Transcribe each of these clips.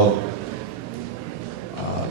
profesor, al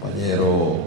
compañero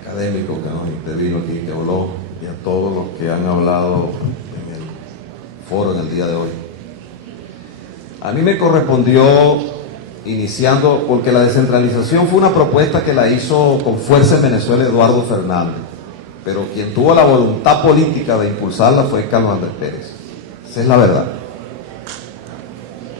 académico que nos intervino aquí, que habló, y a todos los que han hablado en el foro en el día de hoy. A mí me correspondió, iniciando, porque la descentralización fue una propuesta que la hizo con fuerza en Venezuela Eduardo Fernández, pero quien tuvo la voluntad política de impulsarla fue Carlos Andrés Pérez. Esa es la verdad.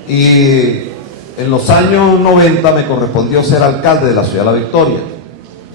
Y en los años 90 me correspondió ser alcalde de la ciudad de La Victoria.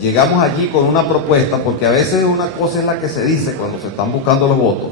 Llegamos allí con una propuesta, porque a veces una cosa es la que se dice cuando se están buscando los votos,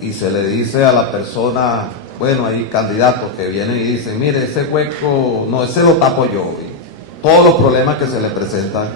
y se le dice a la persona, bueno, hay candidatos que vienen y dicen, mire, ese hueco, no, ese lo tapo yo. Y todos los problemas que se le presentan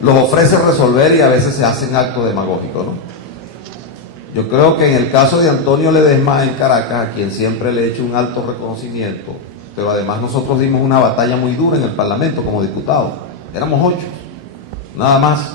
los ofrece resolver, y a veces se hacen actos demagógicos, ¿no? Yo creo que en el caso de Antonio Ledesma en Caracas, a quien siempre le he hecho un alto reconocimiento, pero además nosotros dimos una batalla muy dura en el Parlamento como diputados. Éramos 8, nada más,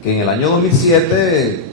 que en el año 2007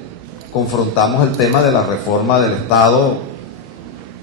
confrontamos el tema de la reforma del Estado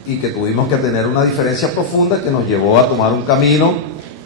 y que tuvimos que tener una diferencia profunda que nos llevó a tomar un camino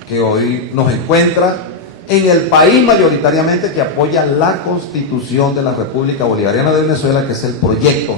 que hoy nos encuentra en el país mayoritariamente que apoya la Constitución de la República Bolivariana de Venezuela, que es el proyecto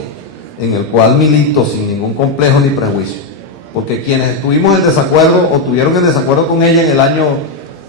en el cual milito sin ningún complejo ni prejuicio, porque quienes estuvimos en desacuerdo o tuvieron en desacuerdo con ella en el año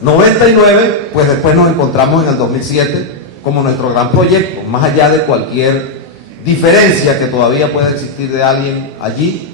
99, pues después nos encontramos en el 2007 como nuestro gran proyecto, más allá de cualquier diferencia que todavía pueda existir de alguien allí.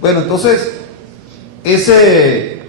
Bueno, entonces, ese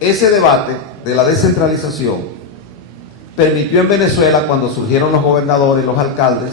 debate de la descentralización permitió en Venezuela, cuando surgieron los gobernadores y los alcaldes,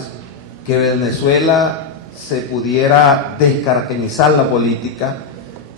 que Venezuela se pudiera descaracterizar la política,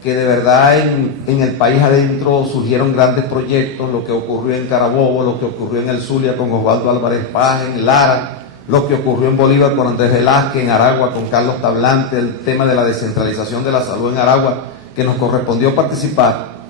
que de verdad en el país adentro surgieron grandes proyectos, lo que ocurrió en Carabobo, lo que ocurrió en el Zulia con Osvaldo Álvarez Paz, en Lara, lo que ocurrió en Bolívar con Andrés Velázquez, en Aragua con Carlos Tablante, el tema de la descentralización de la salud en Aragua, que nos correspondió participar.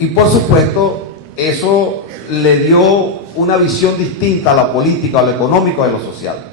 Y por supuesto, eso le dio una visión distinta a la política, a lo económico, a lo social.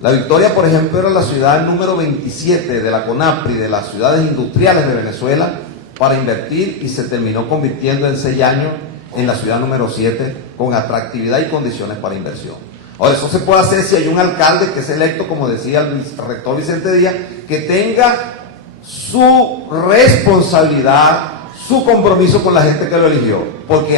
La Victoria, por ejemplo, era la ciudad número 27 de la CONAPRI, de las ciudades industriales de Venezuela, para invertir, y se terminó convirtiendo en 6 años en la ciudad número 7, con atractividad y condiciones para inversión. Ahora, eso se puede hacer si hay un alcalde que es electo, como decía el rector Vicente Díaz, que tenga su responsabilidad, su compromiso con la gente que lo eligió, porque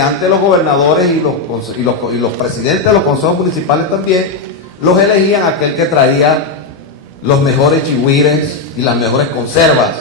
antes los gobernadores y los presidentes de los consejos municipales también los elegían aquel que traía los mejores chigüires y las mejores conservas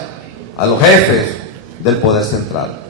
a los jefes del poder central,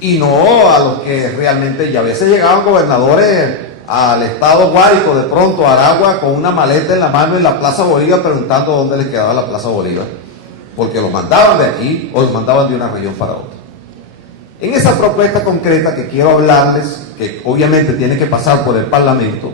y no a los que realmente, y a veces llegaban gobernadores al estado Guárico, de pronto a Aragua, con una maleta en la mano en la Plaza Bolívar, preguntando dónde les quedaba la Plaza Bolívar, porque los mandaban de aquí o los mandaban de una región para otra. En esa propuesta concreta que quiero hablarles, que obviamente tiene que pasar por el Parlamento,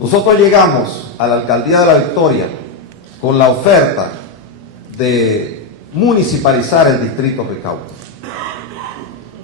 nosotros llegamos a la alcaldía de La Victoria con la oferta de municipalizar el distrito Ricaurte.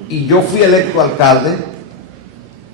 Y yo fui electo alcalde,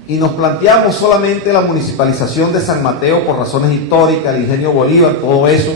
y nos planteamos solamente la municipalización de San Mateo por razones históricas, el Ingenio Bolívar, todo eso,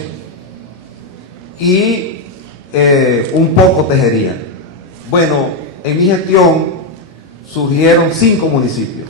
y un poco Tejería. Bueno, en mi gestión surgieron 5 municipios.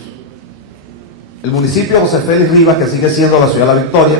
El municipio José Félix Rivas, que sigue siendo la ciudad de La Victoria,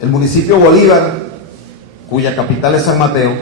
el municipio Bolívar, cuya capital es San Mateo,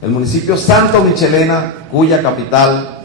el municipio Santo Michelena, cuya capital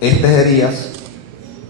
es Tejerías,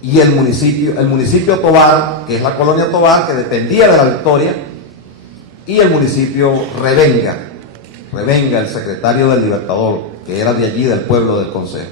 y el municipio Tobar, que es la colonia Tobar, que dependía de La Victoria, y el municipio Revenga, el secretario del Libertador, que era de allí, del pueblo del Consejo.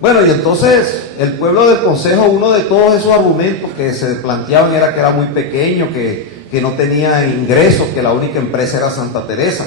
Bueno, y entonces el pueblo del Consejo, uno de todos esos argumentos que se planteaban era que era muy pequeño, que no tenía ingresos, que la única empresa era Santa Teresa.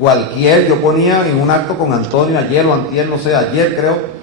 Yo ponía en un acto con Antonio ayer o antier, no sé, ayer creo,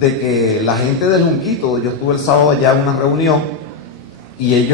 de que la gente del Junquito, yo estuve el sábado allá en una reunión, y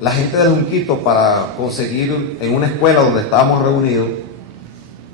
la gente del Junquito, para conseguir en una escuela donde estábamos reunidos,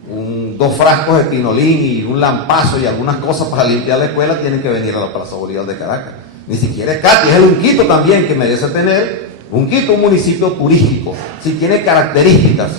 2 frascos de pinolín y un lampazo y algunas cosas para limpiar la escuela, tienen que venir a la Plaza Bolívar de Caracas. Ni siquiera es Cati, es el Junquito también, que merece tener. Junquito, un municipio turístico, si tiene características.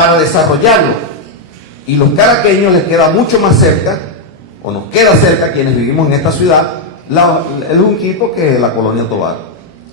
para desarrollarlo. Y los caraqueños les queda mucho más cerca, o nos queda cerca quienes vivimos en esta ciudad, el Junquito que la Colonia Tovar,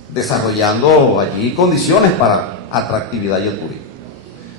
desarrollando allí condiciones para atractividad y el turismo.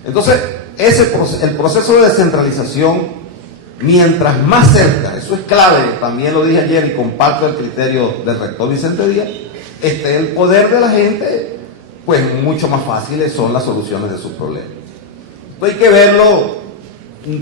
Entonces, el proceso de descentralización, mientras más cerca, eso es clave, también lo dije ayer y comparto el criterio del rector Vicente Díaz, esté el poder de la gente, pues mucho más fáciles son las soluciones de sus problemas. Entonces hay que verlo,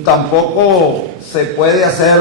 tampoco se puede hacer,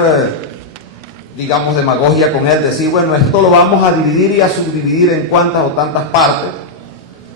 digamos, demagogia con él, decir, bueno, esto lo vamos a dividir y a subdividir en cuantas o tantas partes,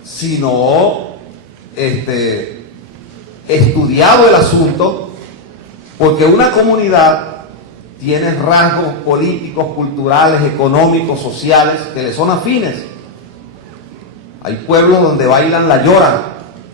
sino estudiado el asunto, porque una comunidad tiene rasgos políticos, culturales, económicos, sociales, que le son afines. Hay pueblos donde bailan la llora,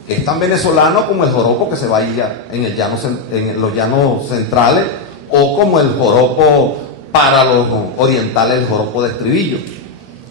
que es tan venezolano como el joropo que se baila en los llanos centrales, o como el joropo para los orientales, el joropo de estribillo.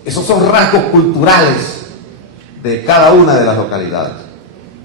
Esos son rasgos culturales de cada una de las localidades.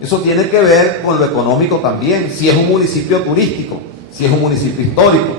Eso tiene que ver con lo económico también, si es un municipio turístico, si es un municipio histórico,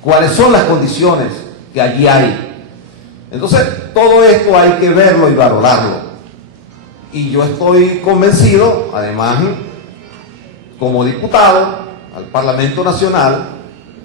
cuáles son las condiciones que allí hay. Entonces, todo esto hay que verlo y valorarlo. Y yo estoy convencido, además, como diputado al Parlamento Nacional,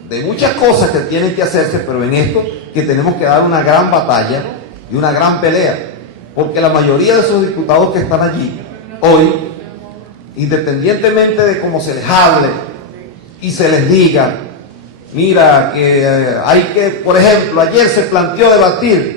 de muchas cosas que tienen que hacerse, pero en esto que tenemos que dar una gran batalla y una gran pelea, porque la mayoría de esos diputados que están allí hoy, independientemente de cómo se les hable y se les diga, mira, que hay que, por ejemplo, ayer se planteó debatir,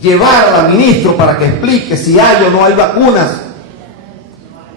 llevar al ministro para que explique si hay o no hay vacunas,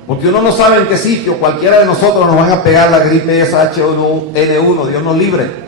porque uno no sabe en qué sitio, cualquiera de nosotros nos van a pegar la gripe esa H1N1, Dios nos libre.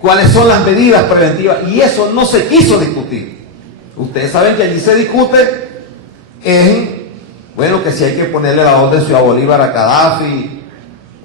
¿Cuáles son las medidas preventivas? Y eso no se quiso discutir. Ustedes saben que allí se discute bueno, que si hay que ponerle la orden de Ciudad Bolívar a Gaddafi,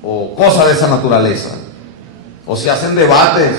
o cosas de esa naturaleza, o se hacen debates.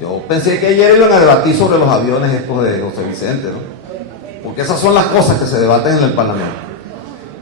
Yo pensé que ayer iban a debatir sobre los aviones estos de José Vicente, ¿no? Porque esas son las cosas que se debaten en el Parlamento.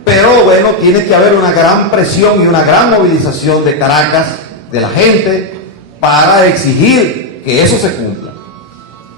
Pero bueno, tiene que haber una gran presión y una gran movilización de Caracas, de la gente, para exigir que eso se cumpla.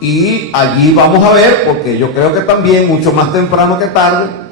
Y allí vamos a ver, porque yo creo que también, mucho más temprano que tarde,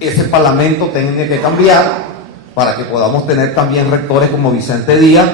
ese Parlamento tiene que cambiar para que podamos tener también rectores como Vicente Díaz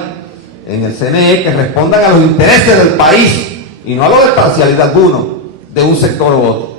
en el CNE que respondan a los intereses del país y no a lo de parcialidad de un sector u otro.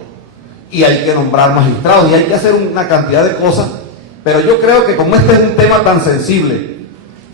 Y hay que nombrar magistrados y hay que hacer una cantidad de cosas, pero yo creo que como este es un tema tan sensible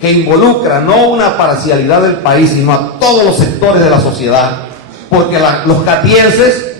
que involucra no una parcialidad del país sino a todos los sectores de la sociedad, porque los catienses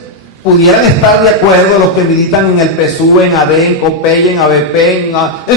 pudieran estar de acuerdo, los que militan en el PSU, en AD, en COPEI, en ABP, en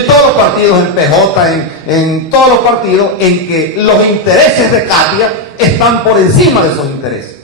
todos los partidos, en PJ, en todos los partidos, en que los intereses de Katia están por encima de esos intereses.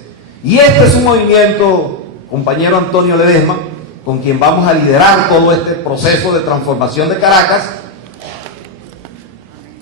Y este es un movimiento, compañero Antonio Ledesma, con quien vamos a liderar todo este proceso de transformación de Caracas,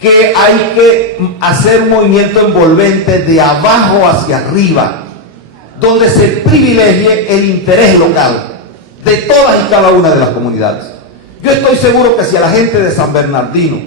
que hay que hacer un movimiento envolvente de abajo hacia arriba, donde se privilegie el interés local de todas y cada una de las comunidades. Yo estoy seguro que si a la gente de San Bernardino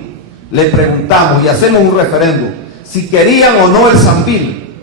le preguntamos y hacemos un referéndum si querían o no el Sambil,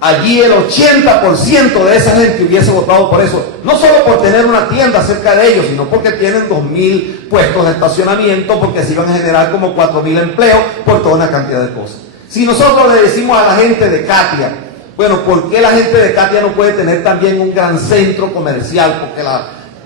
allí el 80% de esa gente hubiese votado por eso, no solo por tener una tienda cerca de ellos, sino porque tienen 2.000 puestos de estacionamiento, porque se iban a generar como 4.000 empleos, por toda una cantidad de cosas. Si nosotros le decimos a la gente de Katia, bueno, ¿por qué la gente de Katia no puede tener también un gran centro comercial? Porque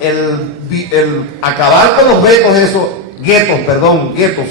el acabar con los guetos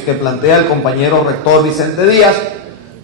que plantea el compañero rector Vicente Díaz,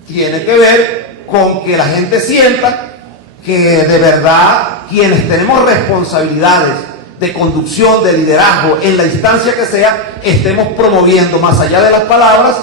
tiene que ver con que la gente sienta que de verdad quienes tenemos responsabilidades de conducción, de liderazgo, en la instancia que sea, estemos promoviendo, más allá de las palabras,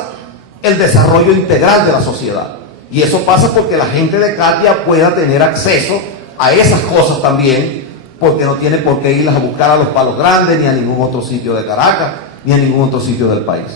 el desarrollo integral de la sociedad. Y eso pasa porque la gente de Katia pueda tener acceso a esas cosas también, porque no tiene por qué irlas a buscar a los Palos Grandes, ni a ningún otro sitio de Caracas, ni a ningún otro sitio del país.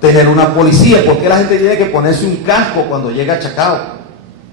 Tener una policía, porque la gente tiene que ponerse un casco cuando llega a Chacao.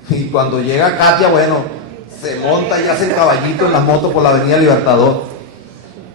Y cuando llega a Katia, bueno, se monta y hace caballito en las motos por la Avenida Libertador.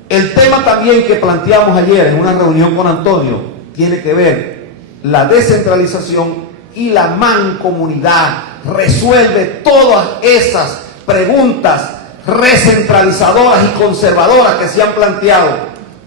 El tema también que planteamos ayer en una reunión con Antonio tiene que ver la descentralización y la mancomunidad. Resuelve todas esas preguntas recentralizadoras y conservadoras que se han planteado,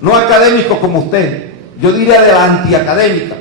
no académicos como usted, yo diría de la antiacadémica,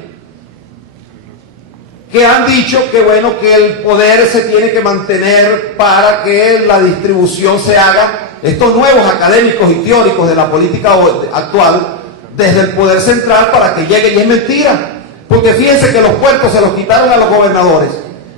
que han dicho que bueno, que el poder se tiene que mantener para que la distribución se haga, estos nuevos académicos y teóricos de la política actual, desde el poder central para que llegue, y es mentira, porque fíjense que los puertos se los quitaron a los gobernadores,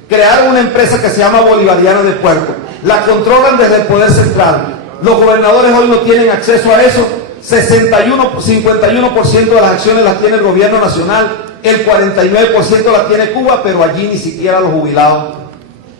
crearon una empresa que se llama Bolivariana de Puertos, la controlan desde el poder central, los gobernadores hoy no tienen acceso a eso, 51% de las acciones las tiene el gobierno nacional, el 49% las tiene Cuba, pero allí ni siquiera los jubilados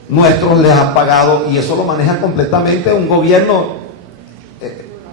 nuestros les han pagado, y eso lo maneja completamente un gobierno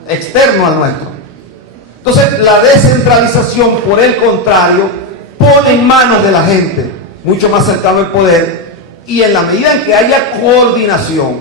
externo al nuestro. Entonces, la descentralización, por el contrario, pone en manos de la gente, mucho más cercano al poder, y en la medida en que haya coordinación,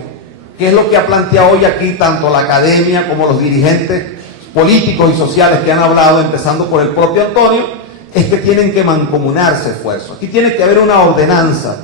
que es lo que ha planteado hoy aquí tanto la academia como los dirigentes políticos y sociales que han hablado, empezando por el propio Antonio, es que tienen que mancomunarse esfuerzos. Aquí tiene que haber una ordenanza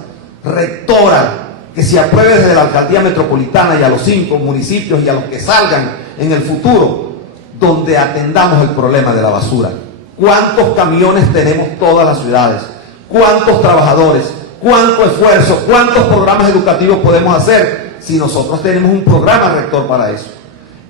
rectora que se apruebe desde la alcaldía metropolitana y a los 5 municipios y a los que salgan en el futuro, donde atendamos el problema de la basura. ¿Cuántos camiones tenemos todas las ciudades? ¿Cuántos trabajadores? ¿Cuánto esfuerzo? ¿Cuántos programas educativos podemos hacer si nosotros tenemos un programa rector para eso?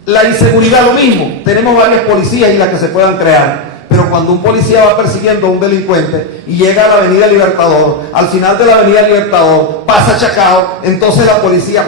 La inseguridad lo mismo, tenemos varias policías y las que se puedan crear, pero cuando un policía va persiguiendo a un delincuente y llega a la avenida Libertador, al final de la avenida Libertador pasa Chacao, entonces la policía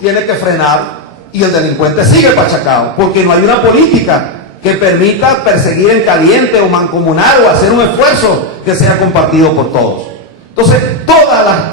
tiene que frenar y el delincuente sigue para Chacao, porque no hay una política que permita perseguir en caliente o mancomunar o hacer un esfuerzo que sea compartido por todos. Entonces,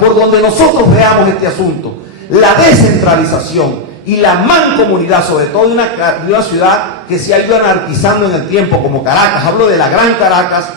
por donde nosotros veamos este asunto, la descentralización y la mancomunidad, sobre todo de una ciudad que se ha ido anarquizando en el tiempo, como Caracas, hablo de la gran Caracas,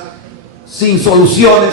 sin soluciones,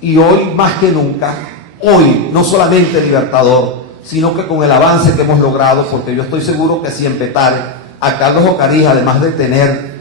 y hoy más que nunca, hoy, no solamente Libertador, sino que con el avance que hemos logrado, porque yo estoy seguro que si en Petare, a Carlos Ocarija, además de tener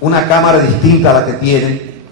una cámara distinta a la que tienen,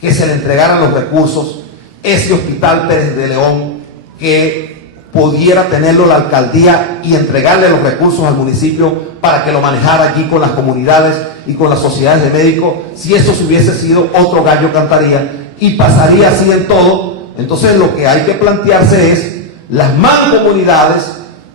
que se le entregaran los recursos, ese hospital Pérez de León, que pudiera tenerlo la alcaldía y entregarle los recursos al municipio para que lo manejara allí con las comunidades y con las sociedades de médicos, si eso se hubiese sido, otro gallo cantaría y pasaría así en todo. Entonces lo que hay que plantearse es las mancomunidades,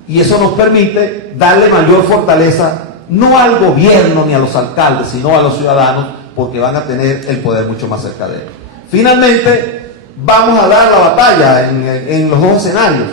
y eso nos permite darle mayor fortaleza no al gobierno ni a los alcaldes, sino a los ciudadanos, porque van a tener el poder mucho más cerca de ellos. Finalmente, vamos a dar la batalla en los dos escenarios,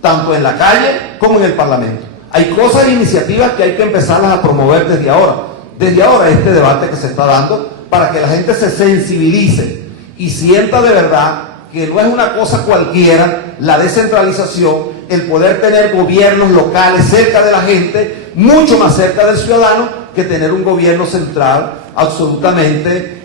tanto en la calle como en el Parlamento. Hay cosas e iniciativas que hay que empezarlas a promover desde ahora este debate que se está dando, para que la gente se sensibilice y sienta de verdad que no es una cosa cualquiera la descentralización, el poder tener gobiernos locales cerca de la gente, mucho más cerca del ciudadano, que tener un gobierno central absolutamente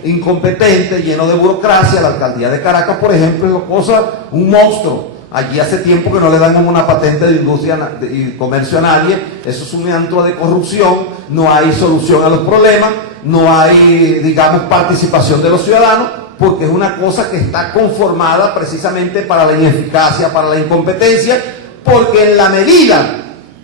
incompetente, lleno de burocracia. La alcaldía de Caracas, por ejemplo, es un monstruo. Allí hace tiempo que no le dan una patente de industria y comercio a nadie. Eso es un antro de corrupción, no hay solución a los problemas, no hay, digamos, participación de los ciudadanos, porque es una cosa que está conformada precisamente para la ineficacia, para la incompetencia, porque en la medida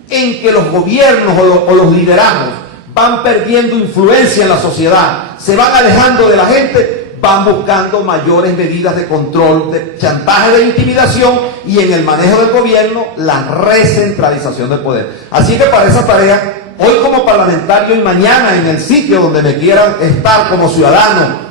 en que los gobiernos o los liderazgos van perdiendo influencia en la sociedad, se van alejando de la gente, van buscando mayores medidas de control, de chantaje, de intimidación, y en el manejo del gobierno, la recentralización del poder. Así que para esa tarea, hoy como parlamentario y mañana en el sitio donde me quieran estar como ciudadano,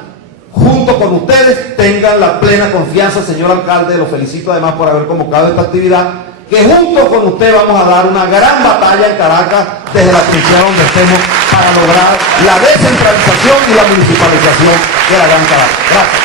junto con ustedes, tengan la plena confianza, señor alcalde, lo felicito además por haber convocado esta actividad, que junto con usted vamos a dar una gran batalla en Caracas, desde la trinchera donde estemos, para lograr la descentralización y la municipalización de la gran Caracas. Gracias.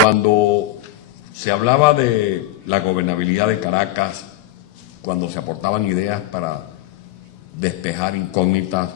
Cuando se hablaba de la gobernabilidad de Caracas, cuando se aportaban ideas para despejar incógnitas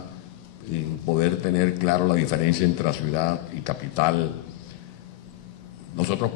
y poder tener claro la diferencia entre la ciudad y capital, nosotros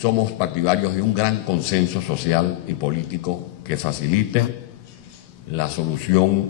somos partidarios de un gran consenso social y político que facilite la solución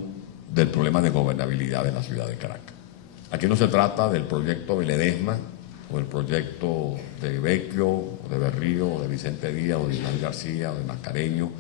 del problema de gobernabilidad de la ciudad de Caracas. Aquí no se trata del proyecto de Ledesma, o el proyecto de Vecchio, o de Berrío, o de Vicente Díaz, o de Ismael García, o de Mascareño,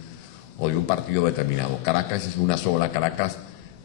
o de un partido determinado. Caracas es una sola. Caracas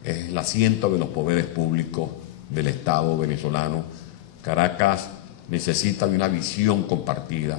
es el asiento de los poderes públicos del Estado venezolano. Caracas necesita de una visión compartida,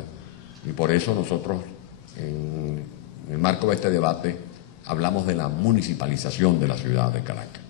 y por eso nosotros, en el marco de este debate, hablamos de la municipalización de la ciudad de Caracas.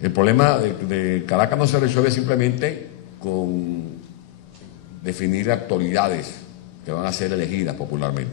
El problema de Caracas no se resuelve simplemente con definir autoridades que van a ser elegidas popularmente.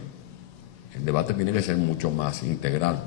El debate tiene que ser mucho más integral.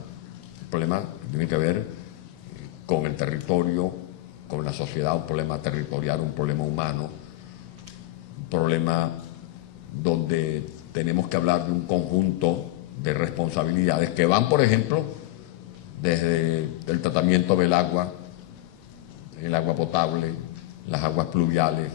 El problema tiene que ver con el territorio, con la sociedad, un problema territorial, un problema humano, un problema donde tenemos que hablar de un conjunto de responsabilidades que van, por ejemplo, desde el tratamiento del agua, el agua potable, las aguas pluviales,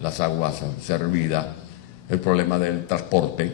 las aguas servidas, el problema del transporte,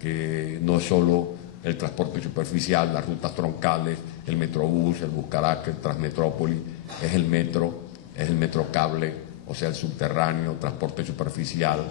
que no es solo el transporte superficial, las rutas troncales, el Metrobús, el Buscaracas, el Transmetrópoli, es el metrocable, o sea, el subterráneo, transporte superficial,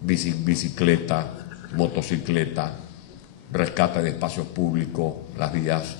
bicicleta, motocicleta, rescate de espacios públicos, las vías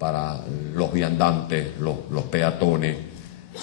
para los viandantes, los peatones,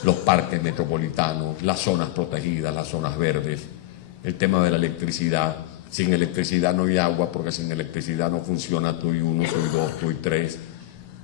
los parques metropolitanos, las zonas protegidas, las zonas verdes, el tema de la electricidad. Sin electricidad no hay agua, porque sin electricidad no funciona TUI 1, TUI 2, TUI 3.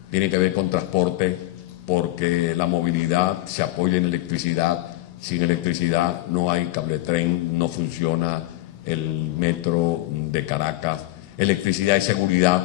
Tiene que ver con transporte, porque la movilidad se apoya en electricidad. Sin electricidad no hay cable tren, no funciona el metro de Caracas. Electricidad y seguridad,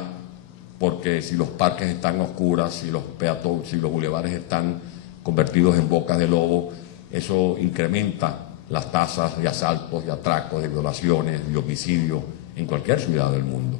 porque si los parques están a oscuras, si los bulevares están convertidos en bocas de lobo, eso incrementa las tasas de asaltos, de atracos, de violaciones, de homicidios en cualquier ciudad del mundo.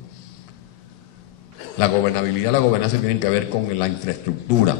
La gobernabilidad, la gobernanza tienen que ver con la infraestructura,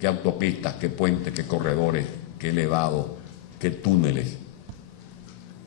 qué autopistas, qué puentes, qué corredores, qué elevados, qué túneles,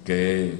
qué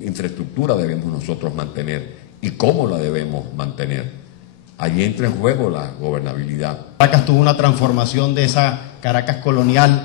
infraestructura debemos nosotros mantener y cómo la debemos mantener. Allí entra en juego la gobernabilidad. Caracas tuvo una transformación de esa Caracas colonial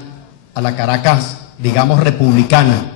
a la Caracas, digamos, republicana.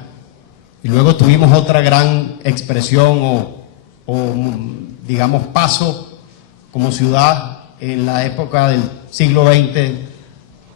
Y luego tuvimos otra gran expresión digamos, paso como ciudad en la época del siglo XX,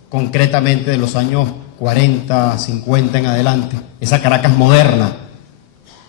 concretamente de los años 40, 50 en adelante, esa Caracas moderna.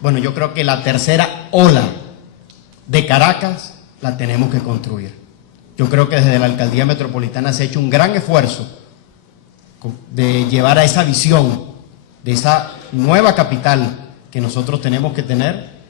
Bueno, yo creo que la tercera ola de Caracas la tenemos que construir. Yo creo que desde la Alcaldía Metropolitana se ha hecho un gran esfuerzo de llevar a esa visión de esa nueva capital que nosotros tenemos que tener,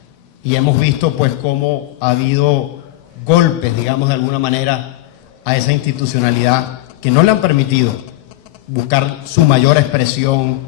y hemos visto pues cómo ha habido golpes, digamos, de alguna manera a esa institucionalidad que no le han permitido buscar su mayor expresión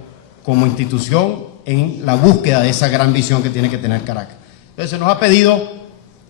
como institución en la búsqueda de esa gran visión que tiene que tener Caracas. Entonces se nos ha pedido,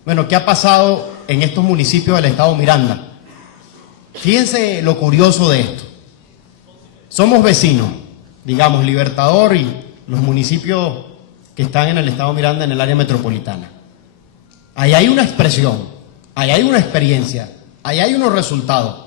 bueno, ¿qué ha pasado en estos municipios del estado Miranda? Fíjense lo curioso de esto. Somos vecinos, digamos, Libertador y los municipios que están en el estado Miranda, en el área metropolitana. Ahí hay una expresión, ahí hay una experiencia, ahí hay unos resultados.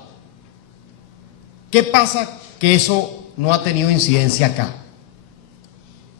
¿Qué pasa que eso no ha tenido incidencia acá?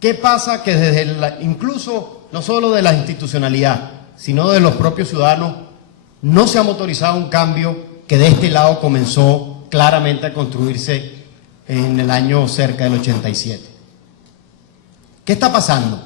¿Qué pasa que desde incluso no solo de la institucionalidad, sino de los propios ciudadanos, no se ha motorizado un cambio que de este lado comenzó claramente a construirse en el año cerca del 87? ¿Qué está pasando?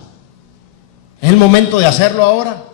¿Es el momento de hacerlo ahora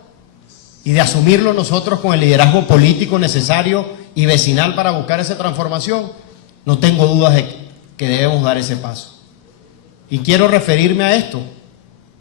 y de asumirlo nosotros con el liderazgo político necesario y vecinal para buscar esa transformación? No tengo dudas de que debemos dar ese paso. Y quiero referirme a esto,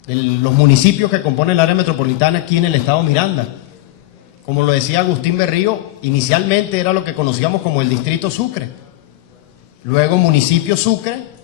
de los municipios que componen el área metropolitana aquí en el estado Miranda. Como lo decía Agustín Berrío, inicialmente era lo que conocíamos como el distrito Sucre, luego municipio Sucre,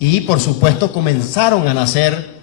y por supuesto comenzaron a nacer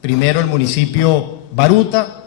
primero el municipio Baruta,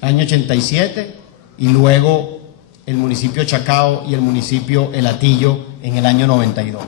año 87, y luego el municipio Chacao y el municipio El Hatillo en el año 92.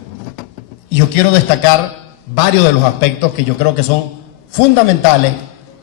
Y yo quiero destacar varios de los aspectos que yo creo que son fundamentales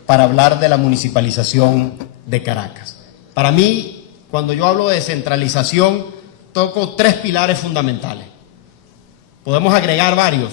para hablar de la municipalización de Caracas. Para mí, cuando yo hablo de descentralización, toco 3 pilares fundamentales. Podemos agregar varios,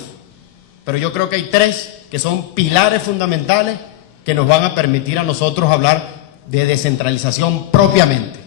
pero yo creo que hay 3 que son pilares fundamentales que nos van a permitir a nosotros hablar de descentralización propiamente.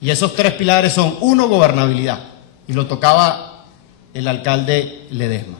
Y esos 3 pilares son: 1, gobernabilidad, y lo tocaba el alcalde Ledesma.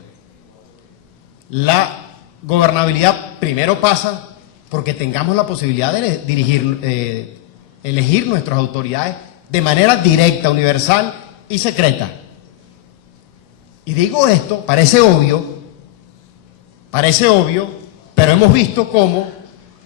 La gobernabilidad primero pasa porque tengamos la posibilidad de elegir nuestras autoridades de manera directa, universal y secreta. Y digo esto, parece obvio, pero hemos visto cómo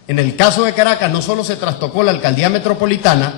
en el caso de Caracas no solo se trastocó la alcaldía metropolitana,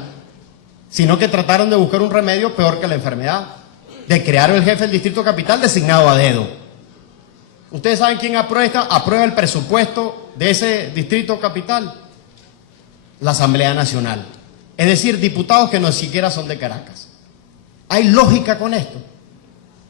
sino que trataron de buscar un remedio peor que la enfermedad, de crear el jefe del distrito capital designado a dedo. ¿Ustedes saben quién aprueba el presupuesto de ese distrito capital? La Asamblea Nacional. Es decir, diputados que no siquiera son de Caracas. ¿Hay lógica con esto?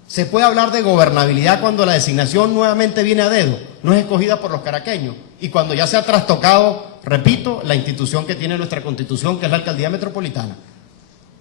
¿Se puede hablar de gobernabilidad cuando la designación nuevamente viene a dedo? No es escogida por los caraqueños. Y cuando ya se ha trastocado, repito, la institución que tiene nuestra Constitución, que es la Alcaldía Metropolitana.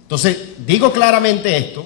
Entonces, digo claramente esto,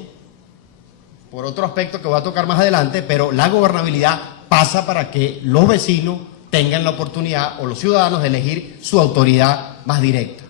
por otro aspecto que voy a tocar más adelante, pero la gobernabilidad pasa para que los vecinos tengan la oportunidad, o los ciudadanos, de elegir su autoridad más directa.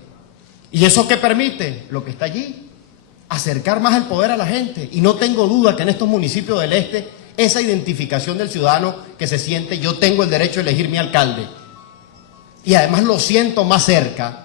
¿Y eso qué permite? Lo que está allí. Acercar más el poder a la gente. Y no tengo duda que en estos municipios del este, esa identificación del ciudadano que se siente: yo tengo el derecho de elegir mi alcalde, y además lo siento más cerca,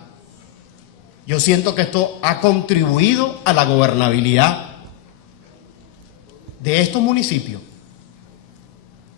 yo siento que esto ha contribuido a la gobernabilidad de estos municipios.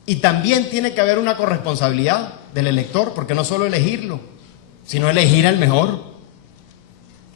Y también tiene que haber una corresponsabilidad del elector, porque no solo elegirlo, sino elegir al mejor.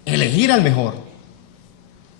Elegir al mejor.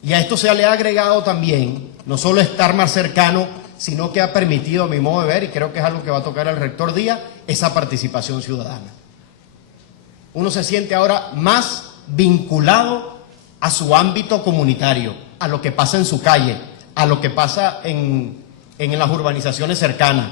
Y a esto se le ha agregado también, no solo estar más cercano, sino que ha permitido, a mi modo de ver, y creo que es algo que va a tocar el rector Díaz, esa participación ciudadana. Uno se siente ahora más vinculado a su ámbito comunitario, a lo que pasa en su calle, a lo que pasa en las urbanizaciones cercanas,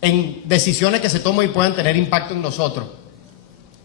en decisiones que se toman y puedan tener impacto en nosotros.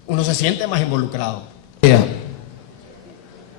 Uno se siente más involucrado.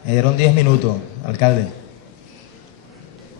Me dieron 10 minutos, alcalde.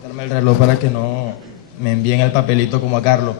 Darme el reloj para que no me envíen el papelito como a Carlos.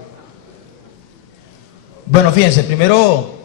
Bueno, fíjense, primero,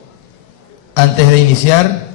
antes de iniciar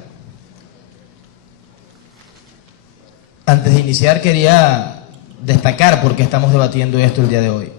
quería destacar por qué estamos debatiendo esto el día de hoy.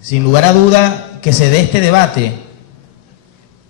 Sin lugar a duda, que se dé este debate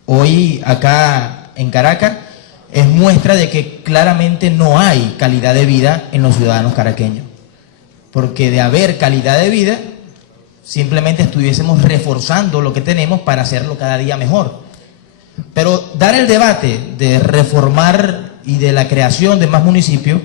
hoy acá en Caracas es muestra de que claramente no hay calidad de vida en los ciudadanos caraqueños. Porque de haber calidad de vida, simplemente estuviésemos reforzando lo que tenemos para hacerlo cada día mejor. Pero dar el debate de reformar y de la creación de más municipios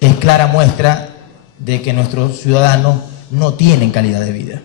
es clara muestra de que nuestros ciudadanos no tienen calidad de vida.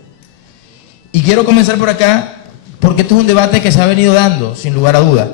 Y quiero comenzar por acá, porque esto es un debate que se ha venido dando, sin lugar a duda,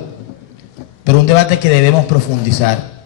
pero un debate que debemos profundizar.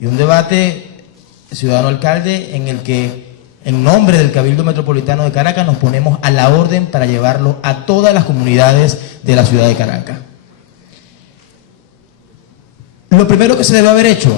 Y un debate, ciudadano alcalde, en el que, en nombre del Cabildo Metropolitano de Caracas, nos ponemos a la orden para llevarlo a todas las comunidades de la ciudad de Caracas. Lo primero que se debe haber hecho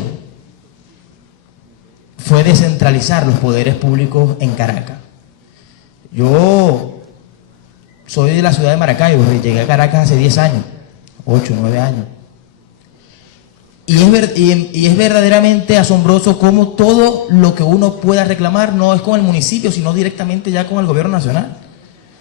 fue descentralizar los poderes públicos en Caracas. Yo soy de la ciudad de Maracaibo, llegué a Caracas hace 10 años, 8, 9 años. Y es verdaderamente asombroso cómo todo lo que uno pueda reclamar no es con el municipio, sino directamente ya con el gobierno nacional.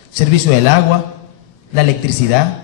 Servicio del agua, la electricidad.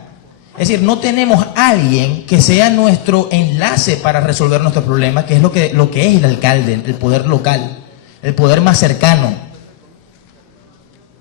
Es decir, no tenemos a alguien que sea nuestro enlace para resolver nuestros problemas, que es lo que es el alcalde, el poder local, el poder más cercano.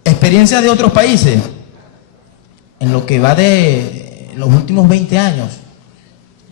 Experiencias de otros países, en lo que va de los últimos 20 años,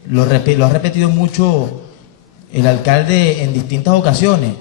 lo ha repetido mucho el alcalde en distintas ocasiones.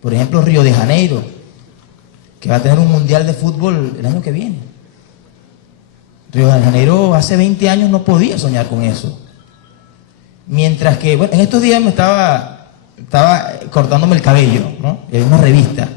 Por ejemplo, Río de Janeiro, que va a tener un mundial de fútbol el año que viene. Río de Janeiro hace 20 años no podía soñar con eso. Mientras que, bueno, en estos días me estaba cortándome el cabello, ¿no? Hay una revista,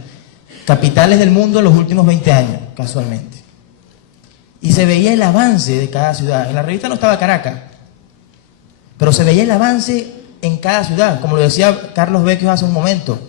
Capitales del Mundo en los últimos 20 años, casualmente. Y se veía el avance de cada ciudad. En la revista no estaba Caracas, pero se veía el avance en cada ciudad. Como lo decía Carlos Vecchio hace un momento,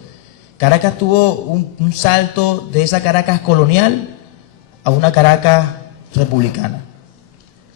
Caracas tuvo un salto de esa Caracas colonial a una Caracas republicana.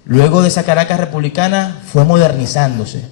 Luego de esa Caracas republicana fue modernizándose.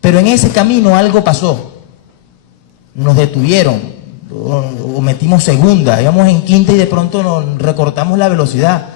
Pero en ese camino algo pasó. Nos detuvieron, o metimos segunda, íbamos en quinta y de pronto nos recortamos la velocidad.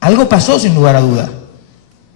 Algo pasó sin lugar a dudas,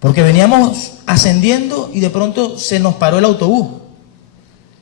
porque veníamos ascendiendo y de pronto se nos paró el autobús.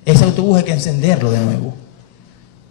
Ese autobús hay que encenderlo de nuevo,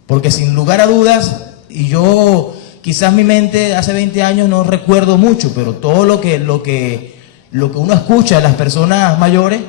porque sin lugar a dudas, y yo quizás mi mente hace 20 años no recuerdo mucho, pero todo lo que uno escucha de las personas mayores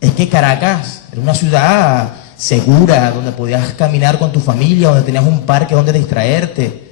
es que Caracas era una ciudad segura, donde podías caminar con tu familia, donde tenías un parque donde distraerte,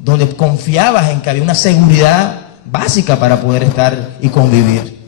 donde confiabas en que había una seguridad básica para poder estar y convivir.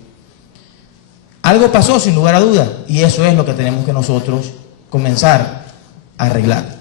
Algo pasó sin lugar a dudas, y eso es lo que tenemos que nosotros comenzar a arreglar,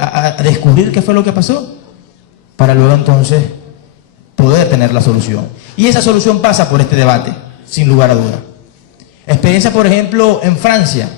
a descubrir qué fue lo que pasó, para luego entonces poder tener la solución. Y esa solución pasa por este debate, sin lugar a dudas. Experiencia, por ejemplo, en Francia,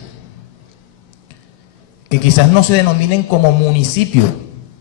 que quizás no se denominen como municipio,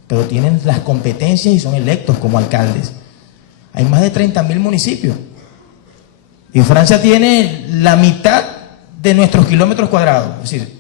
pero tienen las competencias y son electos como alcaldes. Hay más de 30.000 municipios. Y Francia tiene la mitad de nuestros kilómetros cuadrados. Es decir,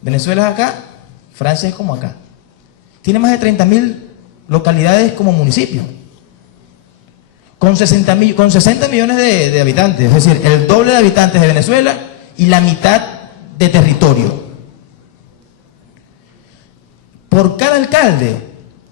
Venezuela es acá, Francia es como acá. Tiene más de 30.000 localidades como municipio. Con 60 millones de habitantes. Es decir, el doble de habitantes de Venezuela y la mitad de territorio. Por cada alcalde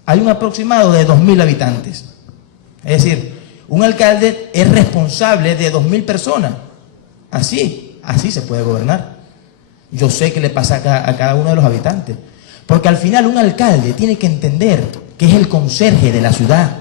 hay un aproximado de 2.000 habitantes. Es decir, un alcalde es responsable de 2.000 personas. Así se puede gobernar. Yo sé qué le pasa a cada uno de los habitantes. Porque al final un alcalde tiene que entender que es el conserje de la ciudad.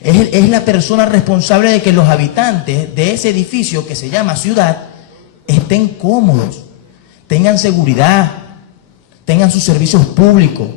Es la persona responsable de que los habitantes de ese edificio que se llama ciudad estén cómodos, tengan seguridad, tengan sus servicios públicos,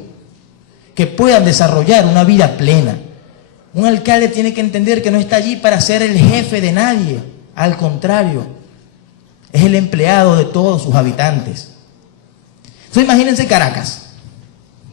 que puedan desarrollar una vida plena. Un alcalde tiene que entender que no está allí para ser el jefe de nadie, al contrario, es el empleado de todos sus habitantes. Entonces imagínense Caracas,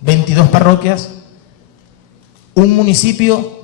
22 parroquias, un municipio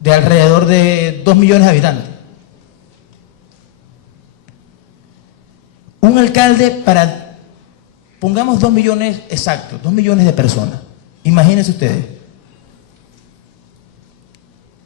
de alrededor de 2 millones de habitantes. Un alcalde para, pongamos 2 millones exactos, 2 millones de personas. Imagínense ustedes.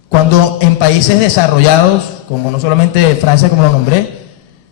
Cuando en países desarrollados, como no solamente Francia, como lo nombré,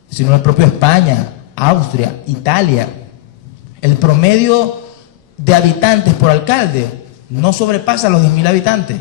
sino el propio España, Austria, Italia, el promedio de habitantes por alcalde no sobrepasa los 10.000 habitantes.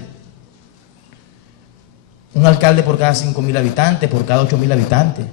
Un alcalde por cada 5.000 habitantes, por cada 8.000 habitantes.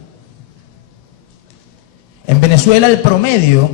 En Venezuela el promedio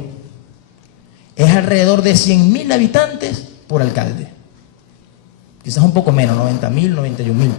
es alrededor de 100.000 habitantes por alcalde. Quizás un poco menos, 90.000, 91.000.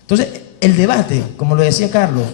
Entonces, el debate, como lo decía Carlos,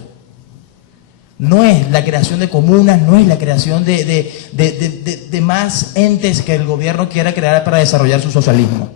no es la creación de comunas, no es la creación de más entes que el gobierno quiera crear para desarrollar su socialismo.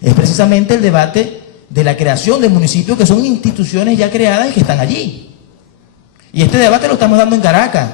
Es precisamente el debate de la creación de municipios que son instituciones ya creadas y que están allí. Y este debate lo estamos dando en Caracas.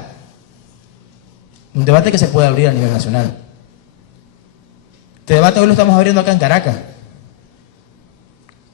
Un debate que se puede abrir a nivel nacional. Este debate hoy lo estamos abriendo acá en Caracas.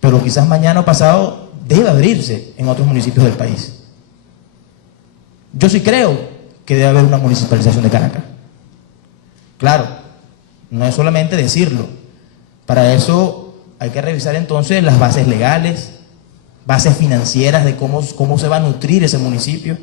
Pero quizás mañana o pasado debe abrirse en otros municipios del país. Yo sí creo que debe haber una municipalización de Caracas. Claro, no es solamente decirlo. Para eso hay que revisar entonces las bases legales, bases financieras de cómo se va a nutrir ese municipio,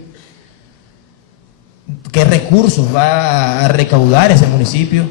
qué recursos va a recaudar ese municipio.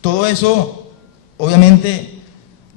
Todo eso, obviamente,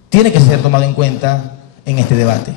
tiene que ser tomado en cuenta en este debate.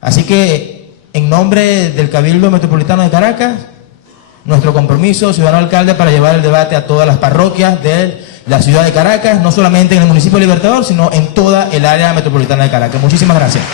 Así que, en nombre del Cabildo Metropolitano de Caracas, nuestro compromiso, ciudadano alcalde, para llevar el debate a todas las parroquias de la ciudad de Caracas, no solamente en el municipio de Libertador, sino en toda el área metropolitana de Caracas. Muchísimas gracias.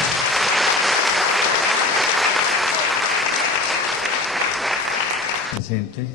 Presentes.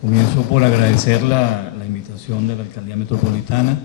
Comienzo por agradecer la invitación de la Alcaldía Metropolitana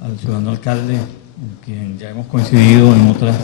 al ciudadano alcalde, con quien ya hemos coincidido en otras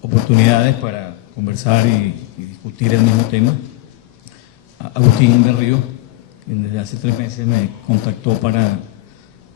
oportunidades. oportunidades para conversar y discutir el mismo tema. Agustín Berrío, quien desde hace 3 meses me contactó para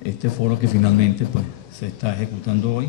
este foro que finalmente pues, se está ejecutando hoy.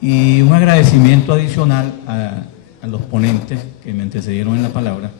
Y un agradecimiento adicional a los ponentes que me antecedieron en la palabra,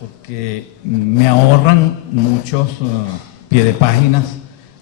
porque me ahorran muchos pie de páginas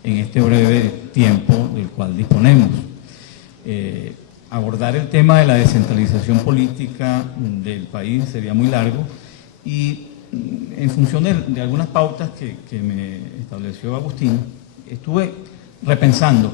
en este breve tiempo del cual disponemos. Abordar el tema de la descentralización política del país sería muy largo y en función de algunas pautas que me estableció Agustín, estuve repensando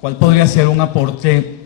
cuál podría ser un aporte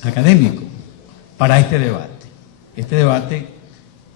académico para este debate. Este debate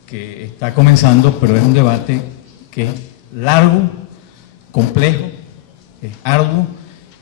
que está comenzando, pero es un debate que es largo, complejo, es arduo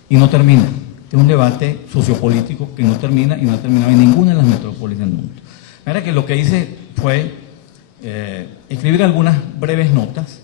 y no termina. Este es un debate sociopolítico que no termina y no ha terminado en ninguna de las metrópolis del mundo. Mira que lo que hice fue escribir algunas breves notas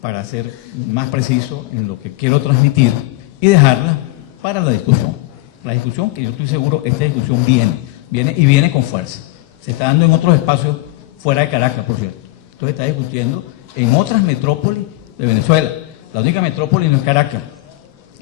para ser más preciso en lo que quiero transmitir y dejarla para la discusión. La discusión que yo estoy seguro, esta discusión viene con fuerza. Se está dando en otros espacios fuera de Caracas, por cierto. Entonces está discutiendo en otras metrópolis de Venezuela. La única metrópoli no es Caracas.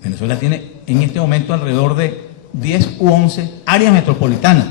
Venezuela tiene en este momento alrededor de 10 u 11 áreas metropolitanas.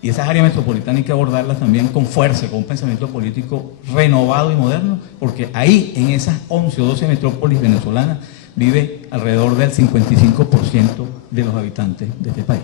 Y esas áreas metropolitanas hay que abordarlas también con fuerza, con un pensamiento político renovado y moderno, porque ahí, en esas 11 o 12 metrópolis venezolanas, vive alrededor del 55% de los habitantes de este país.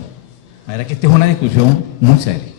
La verdad que esta es una discusión muy seria.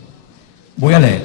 Voy a leer.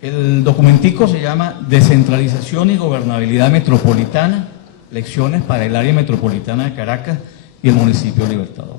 El documentico se llama Descentralización y Gobernabilidad Metropolitana, lecciones para el área metropolitana de Caracas y el municipio Libertador.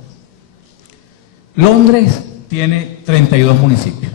Londres tiene 32 municipios.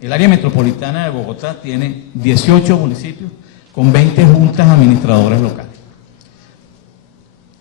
El área metropolitana de Bogotá tiene 18 municipios con 20 juntas administradoras locales.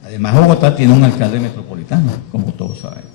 Además, Bogotá tiene un alcalde metropolitano, como todos saben.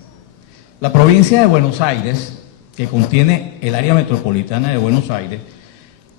La provincia de Buenos Aires, que contiene el área metropolitana de Buenos Aires,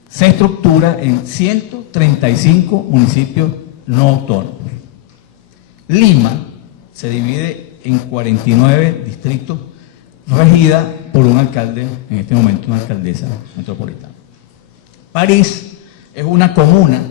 se estructura en 135 municipios no autónomos. Lima se divide en 49 distritos, regida por un alcalde, en este momento una alcaldesa metropolitana. París es una comuna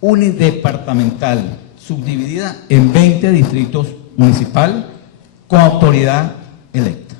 unidepartamental, subdividida en 20 distritos municipales con autoridad electa.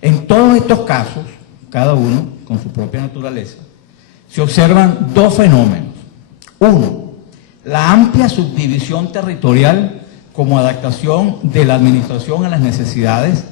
En todos estos casos, cada uno con su propia naturaleza, se observan dos fenómenos. Uno, la amplia subdivisión territorial como adaptación de la administración a las necesidades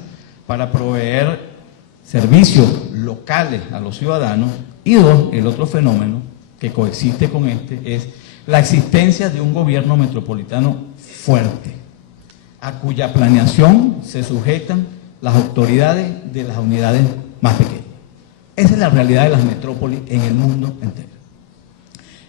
para proveer servicios locales a los ciudadanos. Y dos, el otro fenómeno que coexiste con este es la existencia de un gobierno metropolitano fuerte, a cuya planeación se sujetan las autoridades de las unidades más pequeñas. Esa es la realidad de las metrópolis en el mundo entero.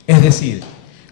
Es decir,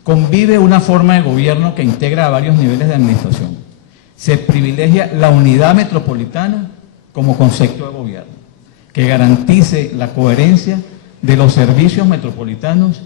convive una forma de gobierno que integra a varios niveles de administración. Se privilegia la unidad metropolitana como concepto de gobierno, que garantice la coherencia de los servicios metropolitanos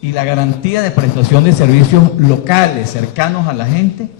y la garantía de prestación de servicios locales cercanos a la gente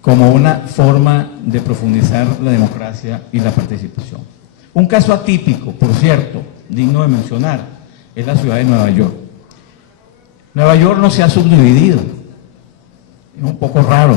como una forma de profundizar la democracia y la participación. Un caso atípico, por cierto, digno de mencionar, es la ciudad de Nueva York. Nueva York no se ha subdividido. Es un poco raro,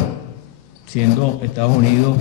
siendo Estados Unidos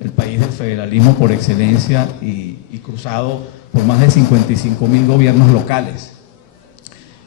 el país del federalismo por excelencia y cruzado por más de 55.000 gobiernos locales.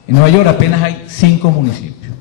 En Nueva York apenas hay 5 municipios,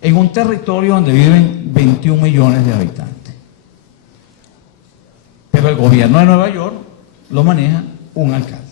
en un territorio donde viven 21 millones de habitantes. Pero el gobierno de Nueva York lo maneja un alcalde,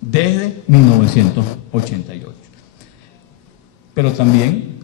desde 1988. Pero también,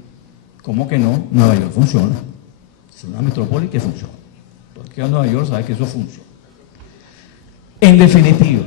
¿cómo que no? Nueva York funciona. Es una metrópoli que funciona. Todo el que va a Nueva York sabe que eso funciona. En definitiva,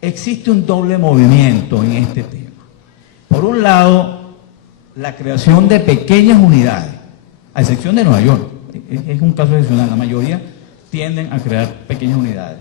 existe un doble movimiento en este tema. Por un lado, la creación de pequeñas unidades, a excepción de Nueva York, es un caso excepcional, la mayoría tienden a crear pequeñas unidades.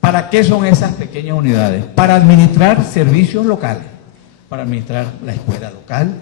¿Para qué son esas pequeñas unidades? Para administrar servicios locales, para administrar la escuela local,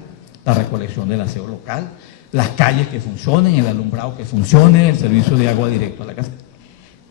la recolección del aseo local, las calles que funcionen, el alumbrado que funcione, el servicio de agua directo a la casa.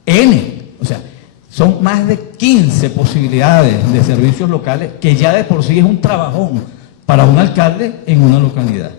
O sea, son más de 15 posibilidades de servicios locales que ya de por sí es un trabajón para un alcalde en una localidad.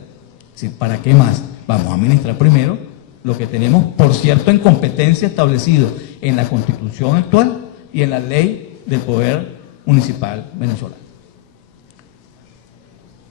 Sí, ¿para qué más? Vamos a administrar primero lo que tenemos, por cierto, en competencia establecido en la Constitución actual y en la Ley del Poder Municipal venezolano.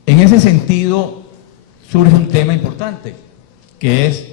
En ese sentido surge un tema importante, que es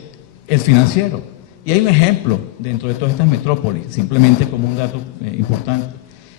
el financiero. Y hay un ejemplo dentro de todas estas metrópolis, simplemente como un dato importante.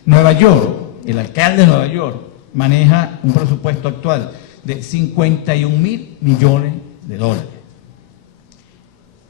Nueva York, el alcalde de Nueva York, maneja un presupuesto actual de 51.000 millones de dólares.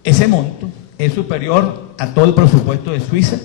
Ese monto es superior a todo el presupuesto de Suiza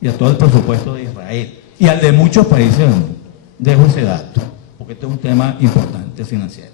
y a todo el presupuesto de Israel y al de muchos países del mundo. Dejo ese dato, porque este es un tema importante financiero.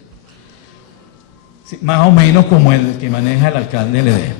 Sí, más o menos como el que maneja el alcalde de Ledesma.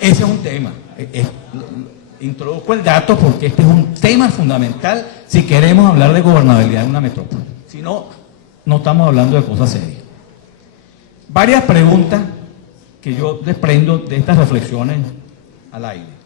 Ese es un tema. Introduzco el dato porque este es un tema fundamental si queremos hablar de gobernabilidad en una metrópoli. Si no, no estamos hablando de cosas serias. Varias preguntas que yo desprendo de estas reflexiones al aire.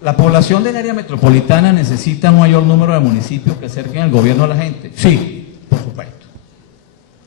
¿La población del área metropolitana necesita un mayor número de municipios que acerquen al gobierno a la gente? Sí, por supuesto.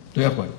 Estoy de acuerdo.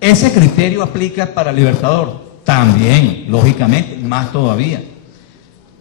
¿Ese criterio aplica para Libertador? También, lógicamente, más todavía.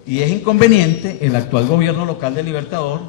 Y es inconveniente el actual gobierno local de Libertador,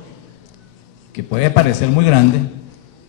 que puede parecer muy grande,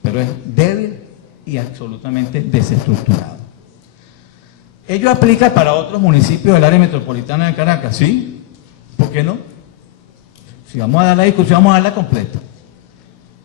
pero es débil y absolutamente desestructurado. ¿Ello aplica para otros municipios del área metropolitana de Caracas? Sí, ¿por qué no? Si vamos a dar la discusión, vamos a darla completa.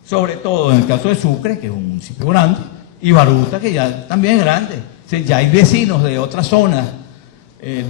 Sobre todo en el caso de Sucre, que es un municipio grande, y Baruta, que ya también es grande. O sea, ya hay vecinos de otras zonas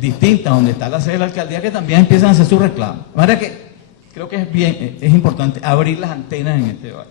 distintas donde está la sede de la alcaldía que también empiezan a hacer sus reclamos. De manera que creo que es importante abrir las antenas en este debate.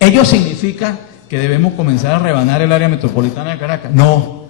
¿Ello significa que debemos comenzar a rebanar el área metropolitana de Caracas? No,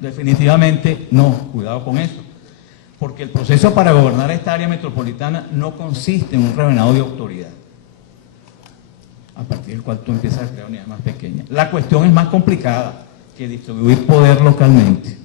definitivamente no, cuidado con eso. Porque el proceso para gobernar esta área metropolitana no consiste en un rebanado de autoridad, a partir del cual tú empiezas a crear unidades más pequeñas. La cuestión es más complicada que distribuir poder localmente.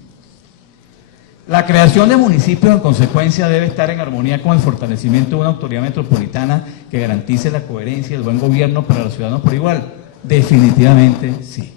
La creación de municipios, en consecuencia, debe estar en armonía con el fortalecimiento de una autoridad metropolitana que garantice la coherencia y el buen gobierno para los ciudadanos por igual. Definitivamente sí.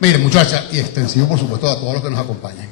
Miren, muchachas, y extensivo, por supuesto, a todos los que nos acompañan.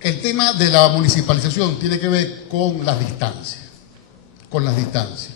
El tema de la municipalización tiene que ver con las distancias. Con las distancias.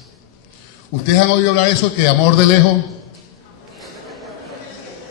Ustedes han oído hablar de eso, que amor de lejos.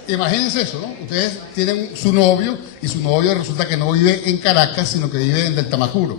Imagínense eso, ¿no? Ustedes tienen su novio y su novio resulta que no vive en Caracas, sino que vive en Del Tamacuro.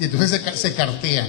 Y entonces se cartean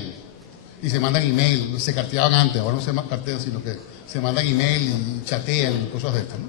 y se mandan email. Se carteaban antes, ahora no se cartean, sino que se mandan email y chatean y cosas de estas, ¿no?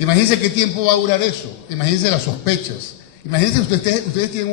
Imagínense qué tiempo va a durar eso. Imagínense las sospechas. Imagínense ustedes tienen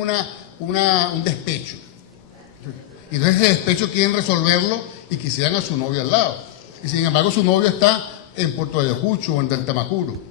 un despecho. Y entonces ese despecho quieren resolverlo y quisieran a su novio al lado. Y sin embargo su novio está en Puerto Ayacucho o en Del Tamacuro.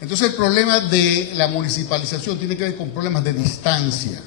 Entonces el problema de la municipalización tiene que ver con problemas de distancia.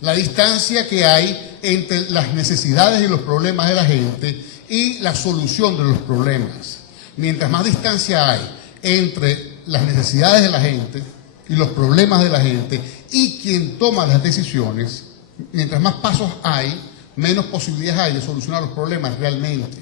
La distancia que hay entre las necesidades y los problemas de la gente y la solución de los problemas. Mientras más distancia hay entre las necesidades de la gente y los problemas de la gente y quien toma las decisiones, mientras más pasos hay, menos posibilidades hay de solucionar los problemas realmente.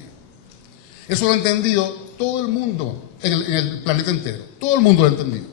Eso lo ha entendido todo el mundo en el planeta entero. Todo el mundo lo ha entendido.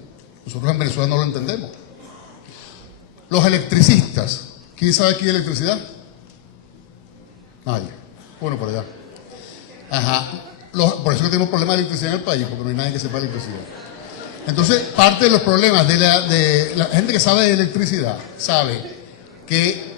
Nosotros en Venezuela no lo entendemos. Los electricistas. ¿Quién sabe aquí de electricidad? Nadie. Bueno, por allá. Ajá. Por eso que tenemos problemas de electricidad en el país, porque no hay nadie que sepa de electricidad. Entonces, parte de los problemas de la gente que sabe de electricidad, sabe que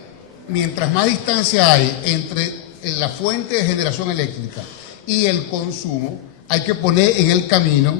mientras más distancia hay entre la fuente de generación eléctrica y el consumo, hay que poner en el camino,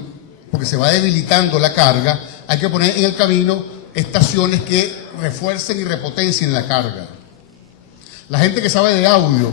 porque se va debilitando la carga, hay que poner en el camino estaciones que refuercen y repotencien la carga. La gente que sabe de audio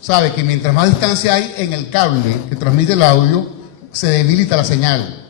sabe que mientras más distancia hay en el cable que transmite el audio, se debilita la señal.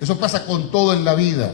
Eso pasa con todo en la vida.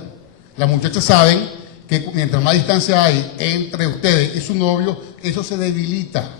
Las muchachas saben que mientras más distancia hay entre ustedes y su novio, eso se debilita.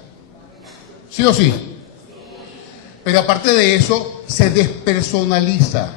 ¿Sí o sí? Pero aparte de eso, se despersonaliza.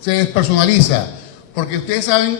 Se despersonaliza. Porque ustedes saben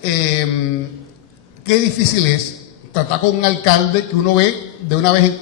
qué difícil es tratar con un alcalde que uno ve de una vez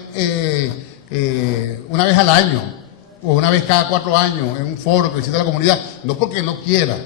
al año o una vez cada 4 años en un foro que visita la comunidad, no porque no quiera,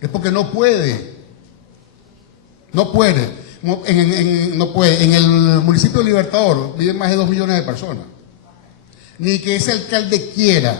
es porque no puede. No puede. En el municipio de Libertador viven más de 2 millones de personas. Ni que ese alcalde quiera,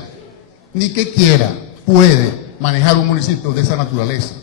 ni que quiera, puede manejar un municipio de esa naturaleza.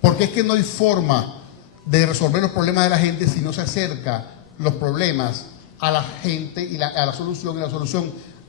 Porque es que no hay forma de resolver los problemas de la gente si no se acerca los problemas a la gente y a la solución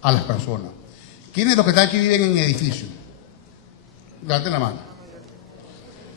a las personas. ¿Quiénes de los que están aquí viven en edificios? Levanten la mano.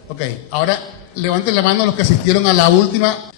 Ok, ahora levanten la mano los que asistieron a la última.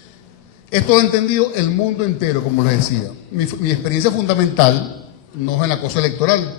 Esto lo ha entendido el mundo entero, como les decía. Mi experiencia fundamental no es en la cosa electoral.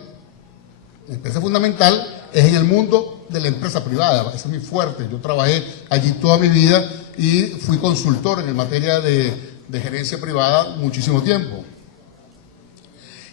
Mi experiencia fundamental es en el mundo de la empresa privada. Ese es muy fuerte. Yo trabajé allí toda mi vida y fui consultor en materia de gerencia privada muchísimo tiempo.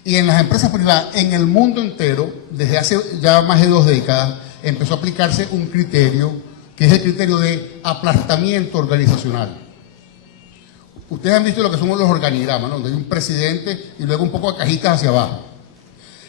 Y en las empresas privadas, en el mundo entero, desde hace ya más de 2 décadas, empezó a aplicarse un criterio, que es el criterio de aplastamiento organizacional. Ustedes han visto lo que son los organigramas, ¿no? Donde hay un presidente y luego un poco de cajitas hacia abajo.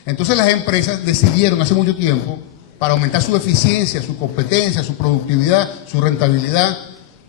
Entonces las empresas decidieron hace mucho tiempo, para aumentar su eficiencia, su competencia, su productividad, su rentabilidad,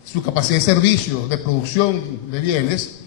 su capacidad de servicio, de producción de bienes,